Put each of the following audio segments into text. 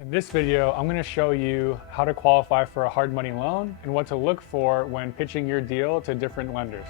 In this video, I'm going to show you how to qualify for a hard money loan and what to look for when pitching your deal to different lenders.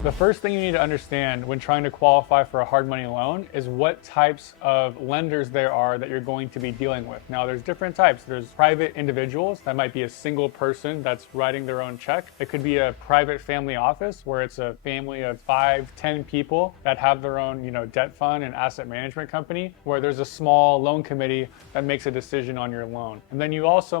The first thing you need to understand when trying to qualify for a hard money loan is what types of lenders there are that you're going to be dealing with. Now, there's different types. There's private individuals. That might be a single person that's writing their own check. It could be a private family office where it's a family of 5, 10 people that have their own, debt fund and asset management company, where there's a small loan committee that makes a decision on your loan. And then you also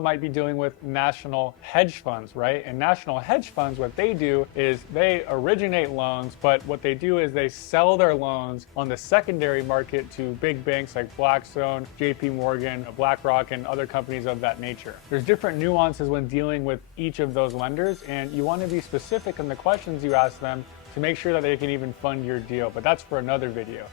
might be dealing with national hedge funds, right? And national hedge funds, what they do is they originate loans, but what they do is they sell their loans on the secondary market to big banks like Blackstone, JP Morgan, BlackRock, and other companies of that nature. There's different nuances when dealing with each of those lenders, and you want to be specific in the questions you ask them to make sure that they can even fund your deal, but that's for another video.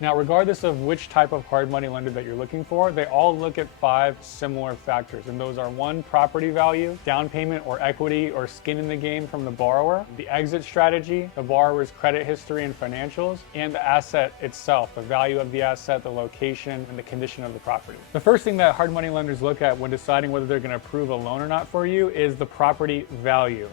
Now, regardless of which type of hard money lender that you're looking for, they all look at 5 similar factors, and those are 1, property value, down payment or equity or skin in the game from the borrower, the exit strategy, the borrower's credit history and financials, and the asset itself, the value of the asset, the location, and the condition of the property. The first thing that hard money lenders look at when deciding whether they're going to approve a loan or not for you is the property value,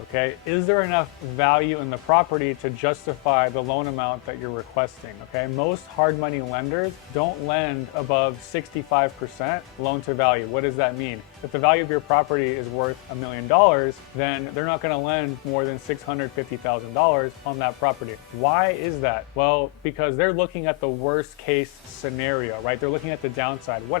okay? Is there enough value in the property to justify the loan amount that you're requesting, okay? Most hard money lenders don't lend above 65% loan to value. What does that mean? If the value of your property is worth $1 million, then they're not going to lend more than $650,000 on that property. Why is that? Well, because they're looking at the worst case scenario, right? They're looking at the downside. What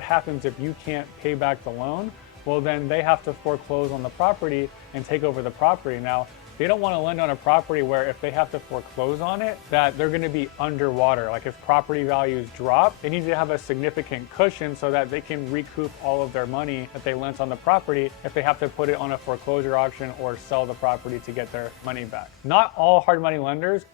happens if you can't pay back the loan? Well, then they have to foreclose on the property and take over the property. Now, they don't want to lend on a property where if they have to foreclose on it, that they're going to be underwater. Like if property values drop, they need to have a significant cushion so that they can recoup all of their money that they lent on the property if they have to put it on a foreclosure auction or sell the property to get their money back. Not all hard money lenders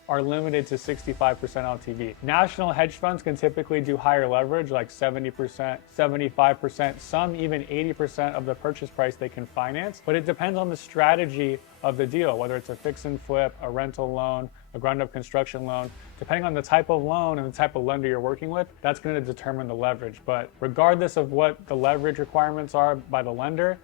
are limited to 65% LTV. National hedge funds can typically do higher leverage, like 70%, 75%, some even 80% of the purchase price they can finance, but it depends on the strategy of the deal, whether it's a fix and flip, a rental loan, a ground up construction loan. Depending on the type of loan and the type of lender you're working with, that's going to determine the leverage. But regardless of what the leverage requirements are by the lender,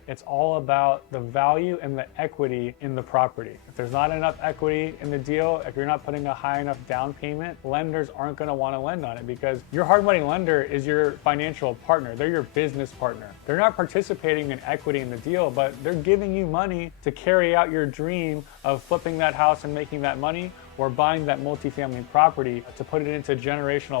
it's all about the value and the equity in the property. If there's not enough equity in the deal, if you're not putting a high enough down payment, lenders aren't going to want to lend on it because your hard money lender is your financial partner. They're your business partner. They're not participating in equity in the deal, but they're giving you money to carry out your dream of flipping that house and making that money, or buying that multifamily property to put it into generational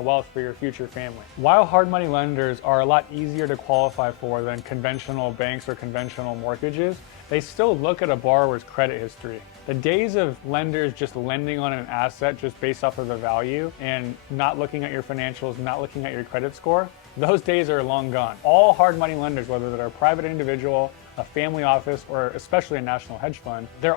wealth for your future family. While hard money lenders are a lot easier to qualify for than conventional banks or conventional mortgages, they still look at a borrower's credit history. The days of lenders just lending on an asset just based off of the value and not looking at your financials, not looking at your credit score, those days are long gone. All hard money lenders, whether they're a private individual, a family office, or especially a national hedge fund, they're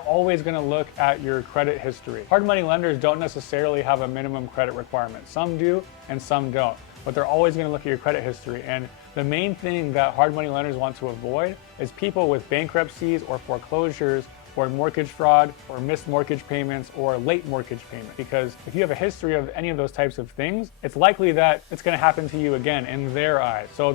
always going to look at your credit history. Hard money lenders don't necessarily have a minimum credit requirement. Some do and some don't, but they're always going to look at your credit history. And the main thing that hard money lenders want to avoid is people with bankruptcies or foreclosures or mortgage fraud or missed mortgage payments or late mortgage payment. Because if you have a history of any of those types of things, it's likely that it's going to happen to you again in their eyes. So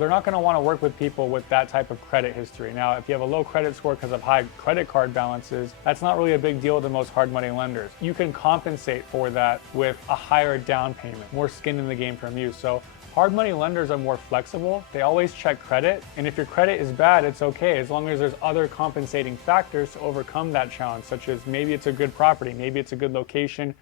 they're not going to want to work with people with that type of credit history. Now, if you have a low credit score because of high credit card balances, that's not really a big deal to most hard money lenders. You can compensate for that with a higher down payment, more skin in the game from you. So hard money lenders are more flexible. They always check credit. And if your credit is bad, it's okay, as long as there's other compensating factors to overcome that challenge, such as maybe it's a good property, maybe it's a good location,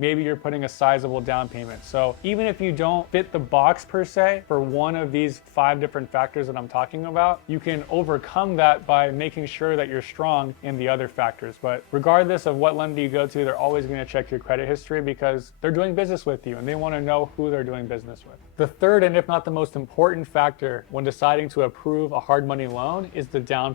maybe you're putting a sizable down payment. So even if you don't fit the box per se for one of these 5 different factors that I'm talking about, you can overcome that by making sure that you're strong in the other factors. But regardless of what lender you go to, they're always going to check your credit history because they're doing business with you and they want to know who they're doing business with. The third than, if not the most important factor when deciding to approve a hard money loan is the down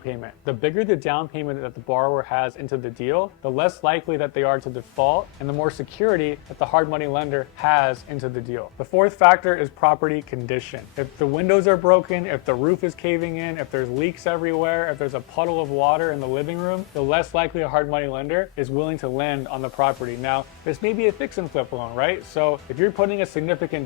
payment. The bigger the down payment that the borrower has into the deal, the less likely that they are to default and the more security that the hard money lender has into the deal. The fourth factor is property condition. If the windows are broken, if the roof is caving in, if there's leaks everywhere, if there's a puddle of water in the living room, the less likely a hard money lender is willing to lend on the property. Now, this may be a fix and flip loan, right? So if you're putting a significant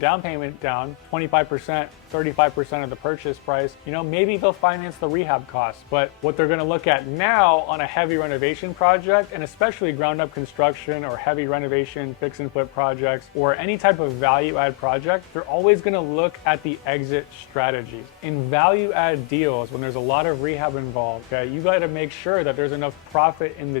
down payment down, 25%, 35% of the purchase price, maybe they'll finance the rehab costs. But what they're gonna look at now on a heavy renovation project, and especially ground up construction or heavy renovation, fix and flip projects, or any type of value add project, they're always gonna look at the exit strategies. In value add deals, when there's a lot of rehab involved, okay, you gotta make sure that there's enough profit in the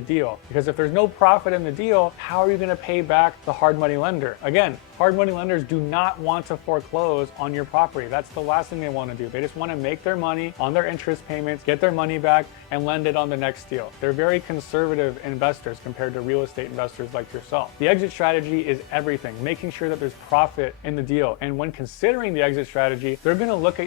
deal. Because if there's no profit in the deal, how are you gonna pay back the hard money lender? Again, hard money lenders do not want to foreclose on your property. That's the last thing they want to do. They just want to make their money on their interest payments, get their money back, and lend it on the next deal. They're very conservative investors compared to real estate investors like yourself. The exit strategy is everything, making sure that there's profit in the deal. And when considering the exit strategy, they're going to look at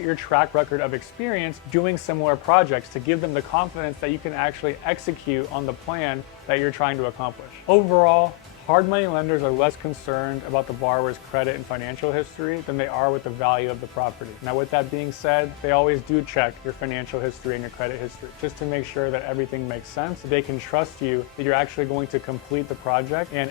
your track record of experience doing similar projects to give them the confidence that you can actually execute on the plan that you're trying to accomplish. Overall, hard money lenders are less concerned about the borrower's credit and financial history than they are with the value of the property. Now, with that being said, they always do check your financial history and your credit history just to make sure that everything makes sense. They can trust you that you're actually going to complete the project and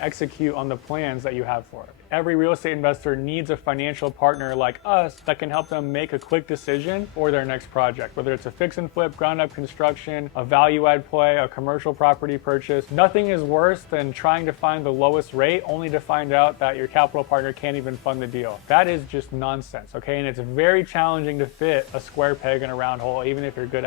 execute on the plans that you have for it. Every real estate investor needs a financial partner like us that can help them make a quick decision for their next project, whether it's a fix and flip, ground up construction, a value add play, a commercial property purchase. Nothing is worse than trying to find the lowest rate only to find out that your capital partner can't even fund the deal. That is just nonsense, okay? And it's very challenging to fit a square peg in a round hole, even if you're good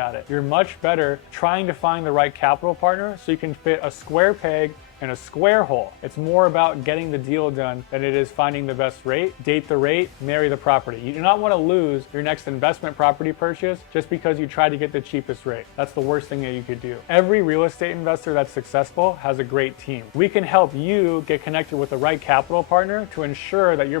at it. You're much better trying to find the right capital partner so you can fit a square peg in a square hole. It's more about getting the deal done than it is finding the best rate. Date the rate, marry the property. You do not want to lose your next investment property purchase just because you try to get the cheapest rate. That's the worst thing that you could do. Every real estate investor that's successful has a great team. We can help you get connected with the right capital partner to ensure that your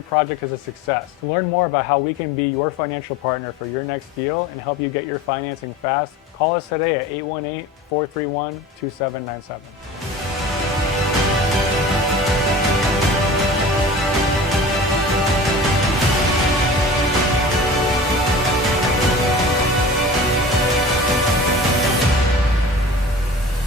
project is a success. To learn more about how we can be your financial partner for your next deal and help you get your financing fast, call us today at 818-431-2797.